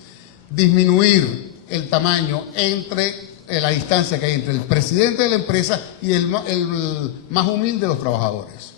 disminuir el tamaño entre la distancia que hay entre el presidente de la empresa y el más humilde de los trabajadores.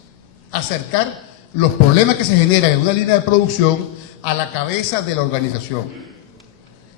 Acercar los problemas que se generan en una línea de producción a la cabeza de la organización.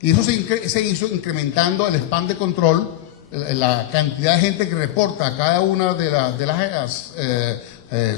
Y eso se hizo incrementando el span de control, la cantidad de gente que reporta a cada una de las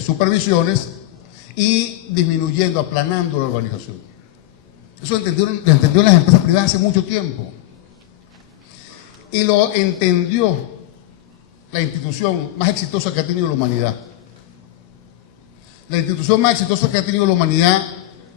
supervisiones y disminuyendo, aplanando la organización. Eso lo entendió las empresas privadas hace mucho tiempo. Y lo entendió la institución más exitosa que ha tenido la humanidad. La institución más exitosa que ha tenido la humanidad,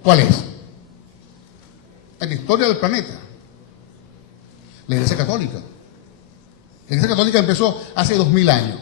¿cuál es? En la historia del planeta. La Iglesia Católica. La Iglesia Católica empezó hace 2000 años,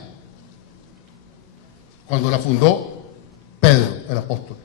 cuando la fundó Pedro, el apóstol.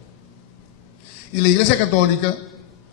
Y la Iglesia Católica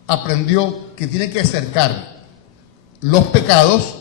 aprendió que tiene que acercar los pecados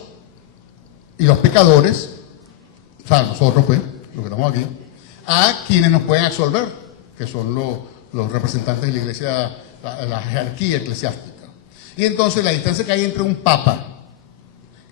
y los pecadores, o sea, nosotros pues, los que estamos aquí, a quienes nos pueden absolver, que son los representantes de la Iglesia, la jerarquía eclesiástica. Y entonces la distancia que hay entre un papa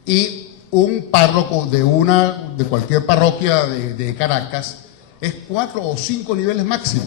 y un párroco de cualquier parroquia de Caracas es 4 o 5 niveles máximo.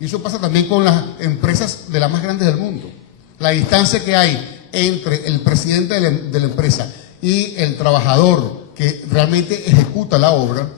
Y eso pasa también con las empresas de las más grandes del mundo. La distancia que hay entre el presidente de la empresa y el trabajador que realmente ejecuta la obra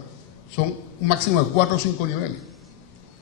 son un máximo de 4 o 5 niveles.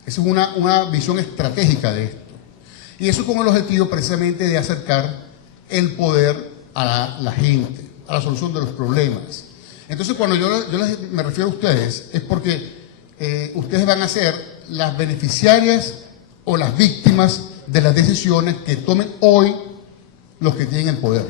Esa es una visión estratégica de esto. Y eso con el objetivo precisamente de acercar el poder a la gente, a la solución de los problemas. Entonces, cuando yo me refiero a ustedes, es porque ustedes van a ser las beneficiarias o las víctimas de las decisiones que tomen hoy los que tienen el poder,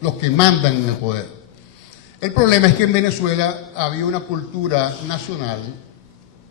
los que mandan en el poder. El problema es que en Venezuela había una cultura nacional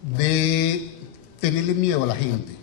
de tenerle miedo a la gente,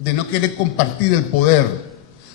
de no querer compartir el poder,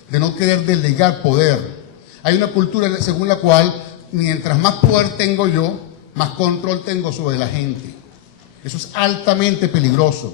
de no querer delegar poder. Hay una cultura según la cual mientras más poder tengo yo, más control tengo sobre la gente. Eso es altamente peligroso.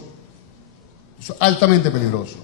Eso es altamente peligroso.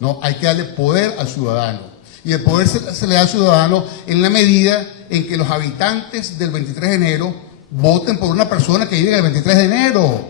No, hay que darle poder al ciudadano. Y el poder se le da al ciudadano en la medida en que los habitantes del 23 de enero voten por una persona que vive en el 23 de enero,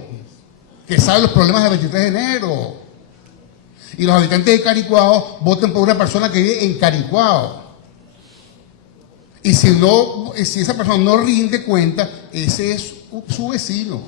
que sabe los problemas del 23 de enero. Y los habitantes de Caricuao voten por una persona que vive en Caricuao. Y si esa persona no rinde cuenta, ese es su vecino.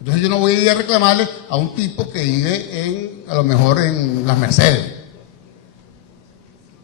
Entonces yo no voy a ir a reclamarle a un tipo que vive a lo mejor en Las Mercedes.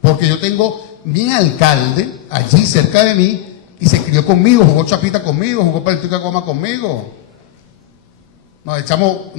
Porque yo tengo mi alcalde allí cerca de mí y se crió conmigo, jugó chapita conmigo, jugó palitica de goma conmigo. No echamos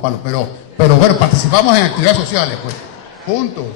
palos, pero bueno, participamos en actividades sociales, pues, juntos.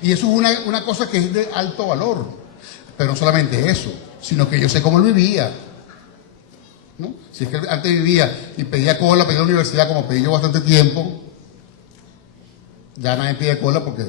Y eso es una cosa que es de alto valor. Pero no solamente eso, sino que yo sé cómo él vivía. ¿no? Si es que él antes vivía y pedía cola para ir a la universidad, como pedí yo bastante tiempo, ya nadie pide cola porque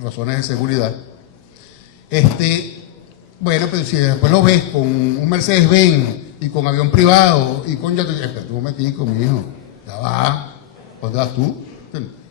razones de seguridad. Bueno, pero si después lo ves con un Mercedes-Benz y con avión privado y con yate, espérate un momentico, mi hijo, ya va, ¿dónde vas tú?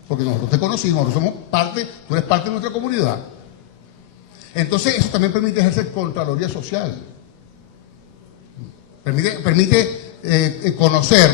Porque nosotros te conocimos, nosotros somos parte, tú eres parte de nuestra comunidad. Entonces, eso también permite ejercer contraloría social. Permite conocer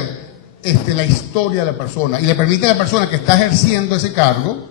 la historia de la persona y le permite a la persona que está ejerciendo ese cargo,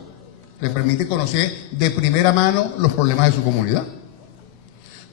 le permite conocer de primera mano los problemas de su comunidad.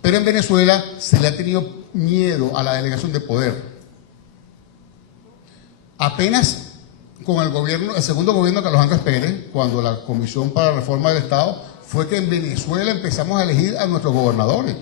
Pero en Venezuela se le ha tenido miedo a la delegación de poder. Apenas con el segundo gobierno de Carlos Andrés Pérez, cuando la Comisión para la Reforma del Estado, fue que en Venezuela empezamos a elegir a nuestros gobernadores.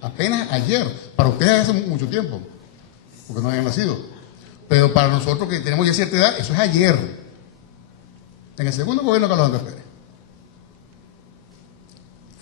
Apenas ayer. Para ustedes hace mucho tiempo, porque no habían nacido. Pero para nosotros que tenemos ya cierta edad, eso es ayer. En el segundo gobierno de Carlos Andrés Pérez.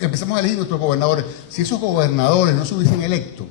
Empezamos a elegir nuestros gobernadores. Si esos gobernadores no se hubiesen electo,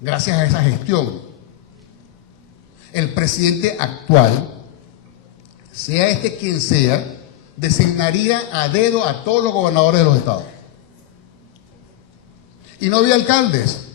gracias a esa gestión, el presidente actual, sea este quien sea, designaría a dedo a todos los gobernadores de los estados. Y no había alcaldes.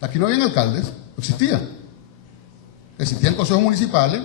Aquí no habían alcaldes, no existía. Existían consejos municipales,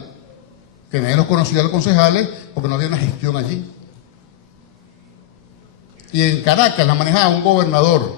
que nadie los conocía a los concejales, porque no había una gestión allí. Y en Caracas la manejaba un gobernador.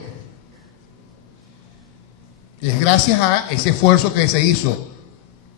Y es gracias a ese esfuerzo que se hizo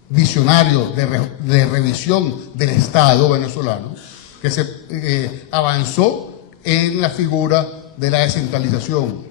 visionario de revisión del Estado venezolano que se avanzó en la figura de la descentralización,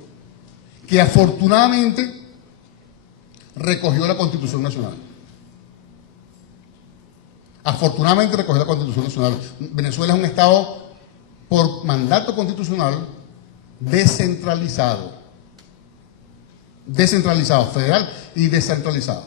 que afortunadamente recogió la Constitución Nacional. Afortunadamente recogió la Constitución Nacional. Venezuela es un Estado por mandato constitucional descentralizado, federal y descentralizado.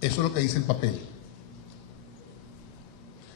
Eso es lo que dice el papel.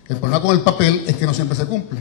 El problema con el papel es que no siempre se cumple.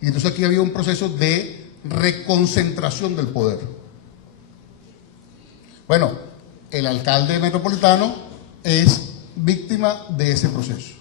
Y entonces aquí había un proceso de reconcentración del poder. Bueno, el alcalde metropolitano es víctima de ese proceso.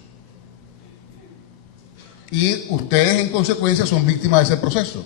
Y ustedes en consecuencia son víctimas de ese proceso.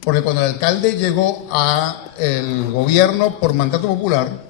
Porque cuando el alcalde llegó al gobierno por mandato popular,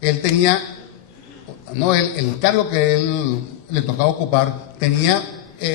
él tenía, el cargo que él le tocaba ocupar, tenía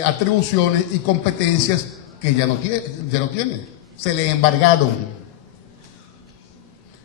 atribuciones y competencias que ya no tiene. Se le embargaron.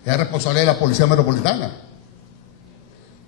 Era responsable de la Policía Metropolitana.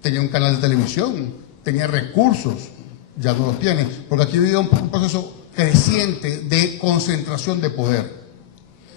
Tenía un canal de televisión, tenía recursos, ya no los tiene, porque aquí vive un proceso creciente de concentración de poder.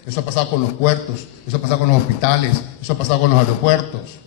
Eso ha pasado con los puertos, eso ha pasado con los hospitales, eso ha pasado con los aeropuertos.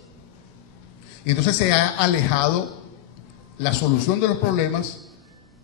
Y entonces se ha alejado la solución de los problemas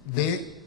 de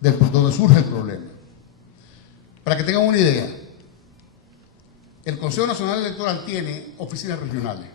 donde surge el problema. Para que tengan una idea, el Consejo Nacional Electoral tiene oficinas regionales.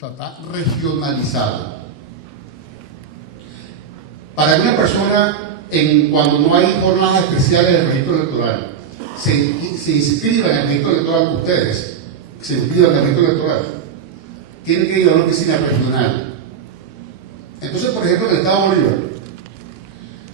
Está regionalizado. Para que una persona, cuando no hay jornadas especiales de registro electoral, se inscriban en el registro electoral, ustedes se inscriban en el registro electoral, tienen que ir a una oficina regional. Entonces, por ejemplo, en el Estado Bolívar,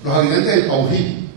los habitantes del Paují.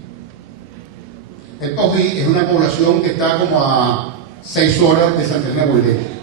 El Paují es una población que está como a 6 horas de Santa Elena Guairé.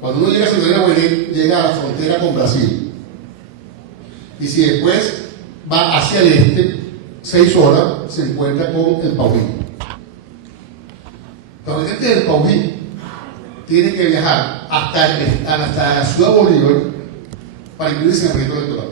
Cuando uno llega a Santa Elena Guairé, llega a la frontera con Brasil. Y si después va hacia el este, 6 horas, se encuentra con el Paují. Los habitantes del Paují tienen que viajar hasta la ciudad de Bolívar para incluirse en el registro electoral.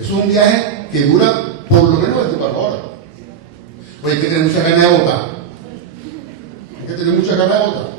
Eso es un viaje que dura por lo menos 24 horas. Pues hay que tener mucha ganas de votar.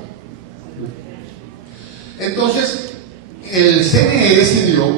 Entonces, el CNE decidió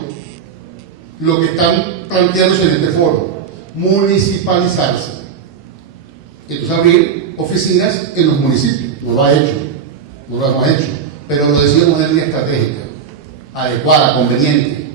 lo que están planteándose en este foro: municipalizarse. Entonces, abrir oficinas en los municipios. No lo hemos hecho, pero lo decidimos de línea estratégica, adecuada, conveniente.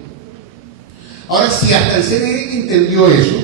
Ahora, si hasta el CNE entendió eso,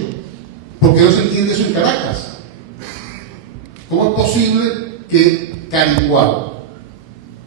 ¿por qué no se entiende eso en Caracas? ¿Cómo es posible que Caricuao?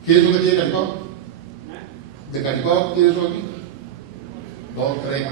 ¿Quiénes son de aquí de Caricuao? ¿De Caricuao quiénes son aquí? 2, 3.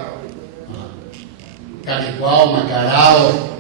Caricuao, Macarao,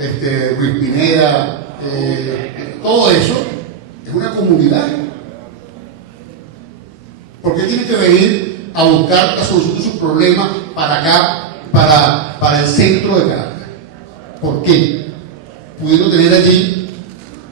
Ruiz Pineda, todo eso es una comunidad. ¿Por qué tiene que venir a buscar la solución de su problema para acá, para el centro de Caracas? ¿Por qué? Pudiendo tener allí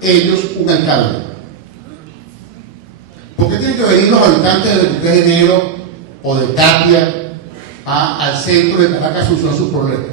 ellos un alcalde. ¿Por qué tienen que venir los habitantes del 23 de enero o de Tapia al centro de Caracas a solucionar sus problemas?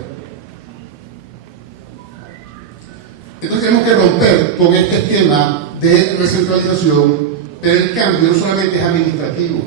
Entonces tenemos que romper con este esquema de recentralización, pero el cambio no solamente es administrativo,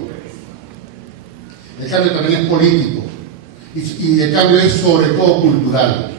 el cambio también es político y el cambio es sobre todo cultural.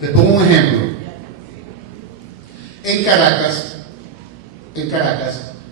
Les pongo un ejemplo. En Caracas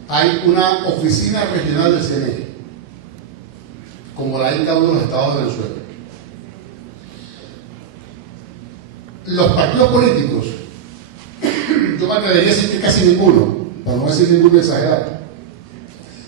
hay una oficina regional del CNE, como la hay en cada uno de los estados de Venezuela. Los partidos políticos, yo me atrevería a decir que casi ninguno, para no decir ninguno exagerado,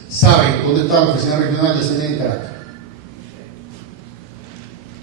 saben dónde está la oficina regional del CNE en Caracas.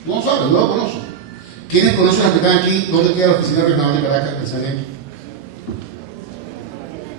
No lo saben, no lo conocen. ¿Quiénes conocen los que están aquí? ¿Dónde queda la oficina regional de Caracas del CNE?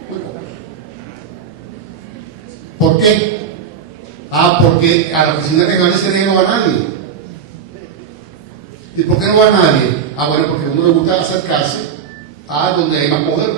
Muy pocos. ¿Por qué? Porque a la oficina regional del CNE no va nadie. ¿Y por qué no va nadie? Bueno, porque a uno le gusta acercarse a donde hay más poder.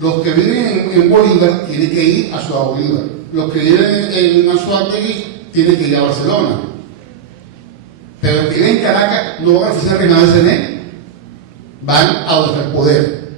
Los que viven en Bolívar tienen que ir a Ciudad Bolívar. Los que viven en Anzoátegui tienen que ir a Barcelona. Pero los que viven en Caracas no van a la oficina regional del CNE, van a donde está el poder,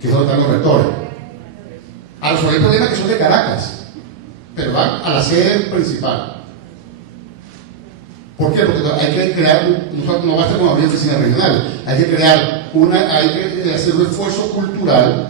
que es donde están los rectores. A resolver el problema que son de Caracas, pero van a la sede principal. ¿Por qué? Porque hay que crear, no basta con abrir oficina regional, hay que crear hay que hacer un esfuerzo cultural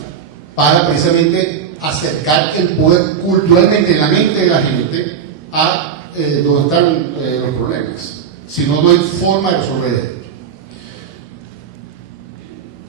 para precisamente acercar el poder culturalmente en la mente de la gente a donde están los problemas. Si no, no hay forma de resolver esto.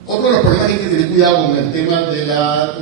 Otro de los problemas es que hay que tener cuidado con el tema de la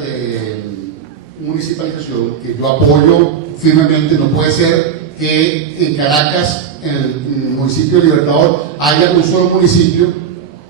municipalización, que yo apoyo firmemente. No puede ser que en Caracas, en el municipio de Libertador, haya un solo municipio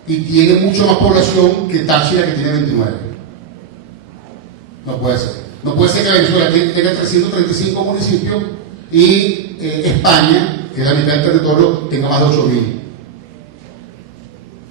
y tiene mucho más población que Táchira, que tiene 29. No puede ser. No puede ser que Venezuela tenga 335 municipios y España, que es la mitad del territorio, tenga más de 8.000.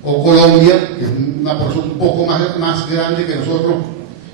O Colombia, que es una población un poco más grande que nosotros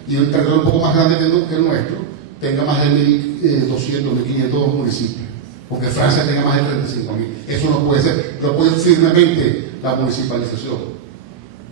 y un territorio un poco más grande que el nuestro, tenga más de 1.200, 1.500 municipios. Porque Francia tenga más de 35.000. Eso no puede ser. Yo apoyo firmemente la municipalización.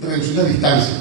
Reducir las distancias.